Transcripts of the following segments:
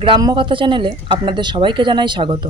গ্রাম্য কথা চ্যানেলে আপনাদের সবাইকে জানাই স্বাগত।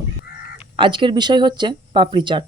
আজকের বিষয় হচ্ছে পাপড়ি চাট।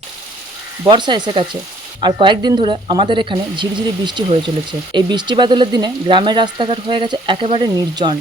বর্ষা এসে গেছে আর কয়েকদিন ধরে আমাদের এখানে ঝিরিঝিরি বৃষ্টি হয়ে চলেছে। এই বৃষ্টি বাদলের দিনে গ্রামের রাস্তাঘাট হয়ে গেছে একেবারে নির্জন,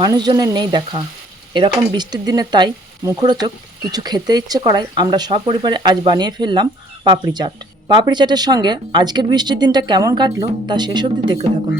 মানুষজনের নেই দেখা। এরকম বৃষ্টির দিনে তাই মুখরোচক কিছু খেতে ইচ্ছে করায় আমরা সপরিবারে আজ বানিয়ে ফেললাম পাপড়ি চাট। পাপড়ি চাটের সঙ্গে আজকের বৃষ্টির দিনটা কেমন কাটলো তা শেষ অবধি দেখতে থাকুন।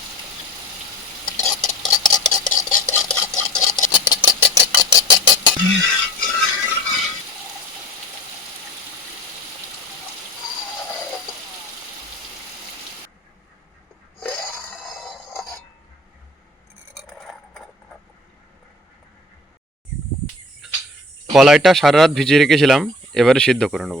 কলাইটা সারা রাত ভিজিয়ে রেখেছিলাম, এবারে সিদ্ধ করে নেব।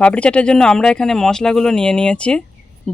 পাপড়ি চাটের জন্য আমরা এখানে মশলাগুলো নিয়ে নিয়েছি: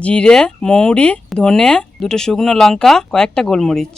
জিরে, মৌরি, ধনে, দুটো শুকনো লঙ্কা, কয়েকটা গোলমরিচ।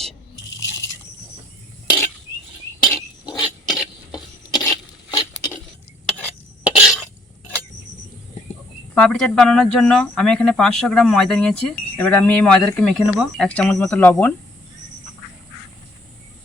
পাপড়ি চাট বানানোর জন্য আমি এখানে 500 গ্রাম ময়দা নিয়েছি। এবার আমি এই ময়দাকে মেখে নেব। 1 চামচ মতো লবণ,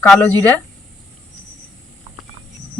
কালো জিরে,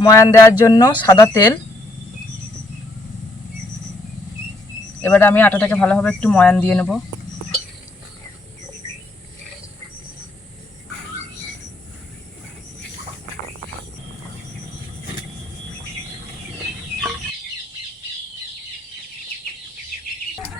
ময়ান দেওয়ার জন্য সাদা তেল। এবারে আমি আটাটাকে ভালোভাবে একটু ময়ান দিয়ে নেব।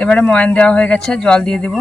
এবারে ময়ান দেওয়া হয়ে গেছে, জল দিয়ে দেব।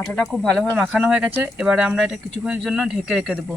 আটাটা খুব ভালোভাবে মাখানো হয়ে গেছে। এবারে আমরা এটা কিছুক্ষণের জন্য ঢেকে রেখে দেবো।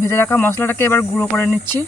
ভেজে রাখা মশলাটাকে এবার গুঁড়ো করে নিচ্ছি।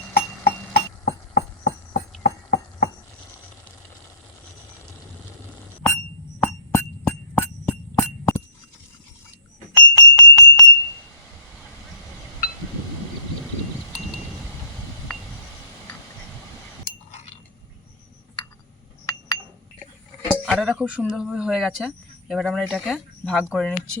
আটাটা খুব সুন্দরভাবে হয়ে গেছে। এবার আমরা এটাকে ভাগ করে নিচ্ছি।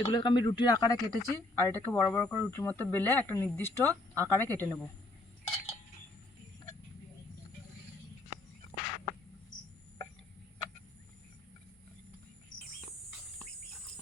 এগুলোকে আমি রুটির আকারে কেটেছি, আর এটাকে বড় বড় করে রুটির মতো বেলে একটা নির্দিষ্ট আকারে কেটে নেব।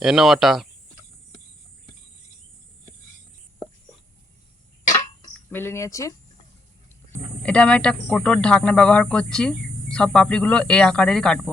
এ নাও আটা। বেলে নিয়েছি। এটা আমি একটা কোটোর ঢাকনা ব্যবহার করছি। সব পাপড়িগুলো এই আকারেরই কাটবো।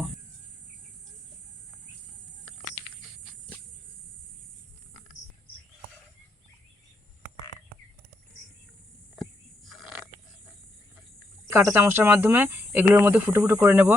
কাঁটা চামচটার মাধ্যমে এগুলোর মধ্যে ফুটো ফুটো করে নেব,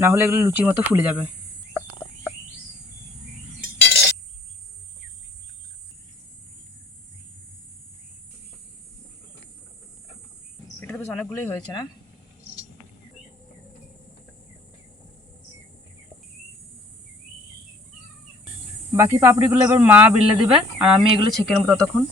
না হলে এগুলো লুচির মতো ফুলে যাবে। এটা তো বেশ অনেকগুলোই হয়েছে না? বাকি পাপড়িগুলো এবার মা বিলে দিবে, আর আমি এগুলো ছেঁকে নেবো ততক্ষণ।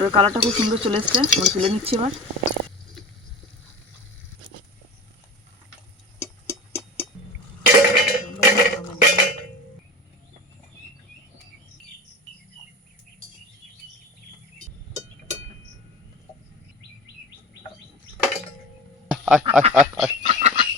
এবার কালারটা খুব সুন্দর চলে এসছে, আমরা তুলে নিচ্ছি এবার।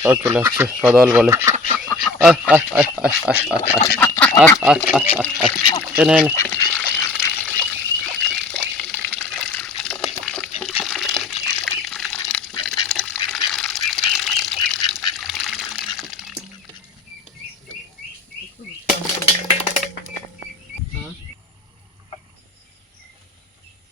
সব চলে আসছে সদল বলে। এনে এনে।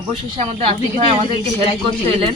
অবশেষে আমাদের আতিক ভাই আমাদেরকে হেল্প করতে এলেন।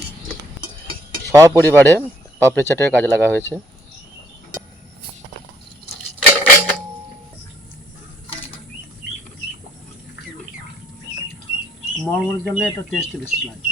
সপরিবারে পাপড়ি চাটের কাজে লাগা হয়েছে। মরমরের জন্য এটা টেস্ট বেশি লাগে।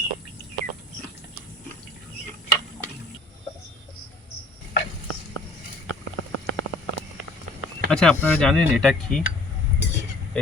আচ্ছা, আপনারা জানেন এটা কি?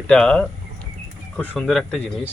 এটা খুব সুন্দর একটা জিনিস।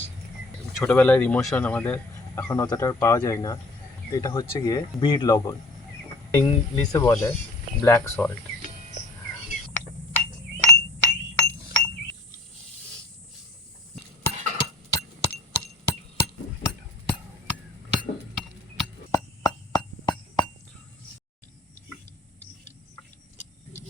ছোটোবেলার ইমোশন আমাদের এখন অতটা পাওয়া যায় না। এটা হচ্ছে গিয়ে বিট লবণ, ইংলিশে বলে ব্ল্যাক সল্ট।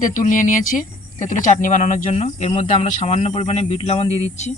তেঁতুল নিয়ে নিয়েছি তেঁতুলের চাটনি বানানোর জন্য। এর মধ্যে আমরা সামান্য পরিমাণে বিট লবণ দিয়ে দিচ্ছি।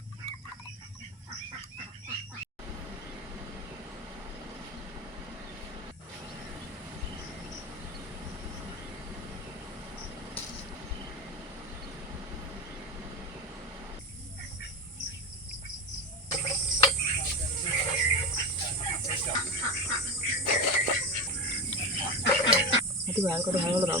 ভালো করে ভালো দাও।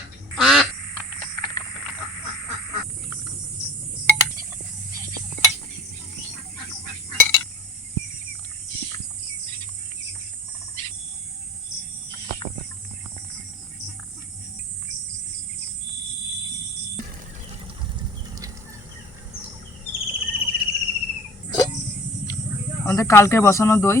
আমাদের কালকে বসানো দই,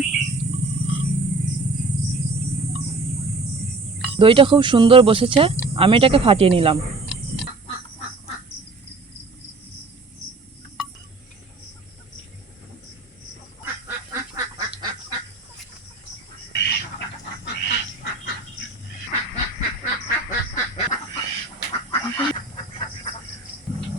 দইটা খুব সুন্দর বসেছে। আমি এটাকে ফাটিয়ে নিলাম।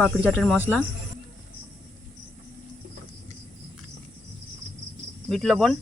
পাপড়ি চাটের মশলা, বিট লবণ,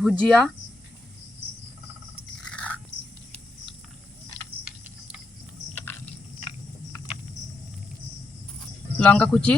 ভুজিয়া, লঙ্কা কুচি,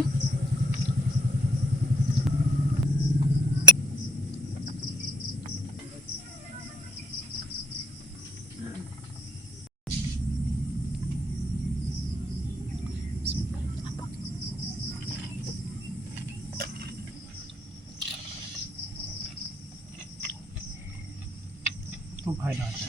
খুব ভালো আছে,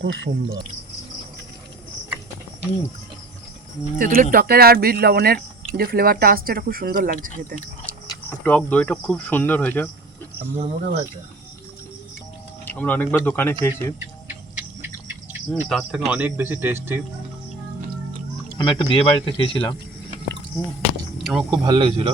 খুব সুন্দর। তেঁতুলের টকের আর বিট লবণের যে ফ্লেভারটা আসছে এটা খুব সুন্দর লাগছে খেতে। টক দইটা খুব সুন্দর হয়েছে। মুড়মুড়ে হয়েছে। আমরা অনেকবার দোকানে খেয়েছি, তার থেকে অনেক বেশি টেস্টি। আমি একটা বিয়ে বাড়িতে খেয়েছিলাম, আমার খুব ভালো লেগেছিল।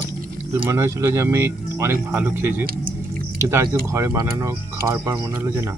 মনে হয়েছিল যে আমি অনেক ভালো খেয়েছি, কিন্তু আজকে ঘরে বানানো খাওয়ার পর মনে হলো যে না।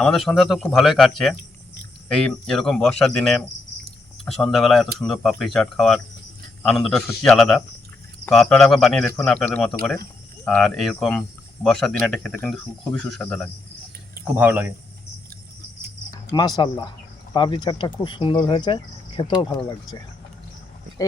আমাদের সন্ধ্যা তো খুব ভালোই কাটছে। এই এরকম বর্ষার দিনে সন্ধ্যাবেলা এত সুন্দর পাপড়ি চাট খাওয়ার আনন্দটা সত্যি আলাদা। তো আপনারা একবার বানিয়ে দেখুন আপনাদের মতো করে। আর এরকম বর্ষার দিনে এটা খেতে কিন্তু খুবই সুস্বাদু লাগে, খুব ভালো লাগে। মাশাআল্লাহ, পাপড়ি চাটটা খুব সুন্দর হয়েছে, খেতেও ভালো লাগছে।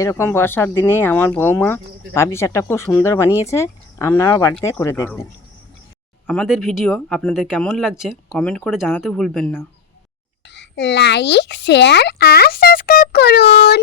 এরকম বর্ষার দিনে আমার বৌমা পাপড়ি চাটটা খুব সুন্দর বানিয়েছে, আপনারাও বাড়িতে করে দেখবেন। আমাদের ভিডিও আপনাদের কেমন লাগছে কমেন্ট করে জানাতে ভুলবেন না। লাইক, শেয়ার আর সাবস্ক্রাইব করুন।